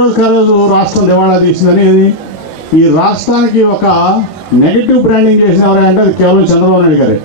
రోజు రాష్ట్రం దివాళా తీసిందని ఈ రాష్ట్రానికి ఒక నెగిటివ్ బ్రాండింగ్ చేసిన ఎవరంటే అది కేవలం చంద్రబాబు నాయుడు గారే.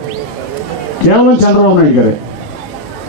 కేవలం చంద్రబాబు నాయుడు గారే.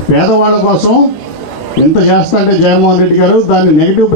పేదవాళ్ళ కోసం ఎంత చేస్తాంటే జగన్మోహన్ రెడ్డి గారు దాన్ని నెగిటివ్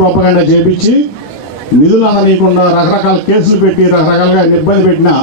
ప్రోపగండా చేపించి నిధులు అందనీయకుండా రకరకాల కేసులు పెట్టి రకరకాలుగా ఆయన ఇబ్బంది పెట్టినా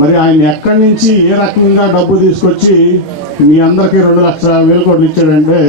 మరి ఆయన ఎక్కడి నుంచి ఏ రకంగా డబ్బు తీసుకొచ్చి మీ అందరికీ 2,00,000 కోట్లు ఇచ్చాడంటే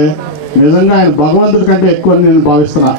నిజంగా ఆయన భగవంతుడి కంటే ఎక్కువ నేను భావిస్తున్నా.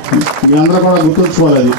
మీ అందరూ కూడా గుర్తుంచుకోవాలి. అది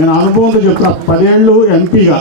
నేను అనుభవంతో చెప్తున్నా. 10 ఏళ్ళు ఎంపీగా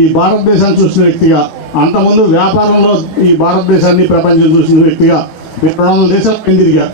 ఈ భారతదేశాన్ని చూసిన వ్యక్తిగా, అంతకుముందు వ్యాపారంలో ఈ భారతదేశాన్ని ప్రపంచం చూసిన వ్యక్తిగా 200 దేశాలు తిరిగా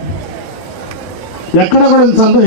ఎక్కడ కూడా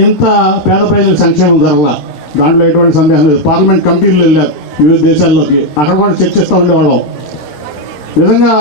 ఇంత పేద ప్రజలకు సంక్షేమం జరగల. దాంట్లో ఎటువంటి సందేహం లేదు. పార్లమెంట్ కమిటీలు వెళ్ళారు వివిధ దేశాల్లోకి, అక్కడ కూడా చర్చిస్తూ ఉండేవాళ్ళం. నిజంగా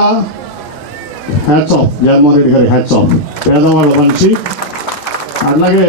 హ్యాట్స్ ఆఫ్ జగన్మోహన్ రెడ్డి గారి, హ్యాట్స్ ఆఫ్. పేదవాళ్ళ మనిషి. అట్లాగే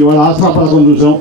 ఇవాళ ఆసరా పథకం చూసాం.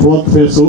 4th ఫేసు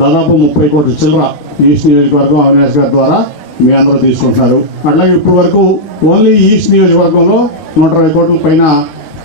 దాదాపు 30 కోట్ల చిల్లర ఈస్ట్ నియోజకవర్గం అవినాష్ గారి ద్వారా మీ అందరూ తీసుకుంటున్నారు. అట్లాగే ఇప్పుడు వరకు ఓన్లీ ఈస్ట్ నియోజకవర్గంలో 120 కోట్ల పైన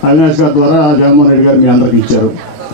అవినాష్ గారి ద్వారా జగన్మోహన్ రెడ్డి గారు మీ అందరికి ఇచ్చారు.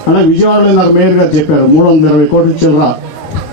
అలాగే విజయవాడలో నాకు మేయర్ గారు చెప్పారు 320 కోట్ల చిల్లర.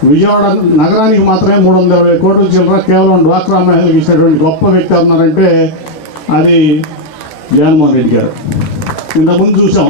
విజయవాడ నగరానికి మాత్రమే 320 కోట్ల చిల్లర కేవలం డ్వాక్రా మహిళలకు ఇచ్చినటువంటి గొప్ప వ్యక్తి ఉన్నారంటే అది జగన్మోహన్ రెడ్డి గారు. ఇంతకుముందు చూసాం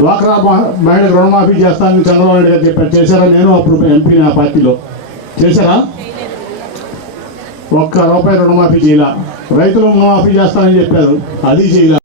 డ్వాక్రా మహిళలకు రుణమాఫీ చేస్తానని చంద్రబాబు నాయుడు గారు చెప్పారు. చేశారా? నేను అప్పుడు ఎంపీ నా పార్టీలో. చేశారా? ₹1 రుణమాఫీ చేయాల. రైతులు రుణమాఫీ చేస్తానని చెప్పారు, అది చేయాల.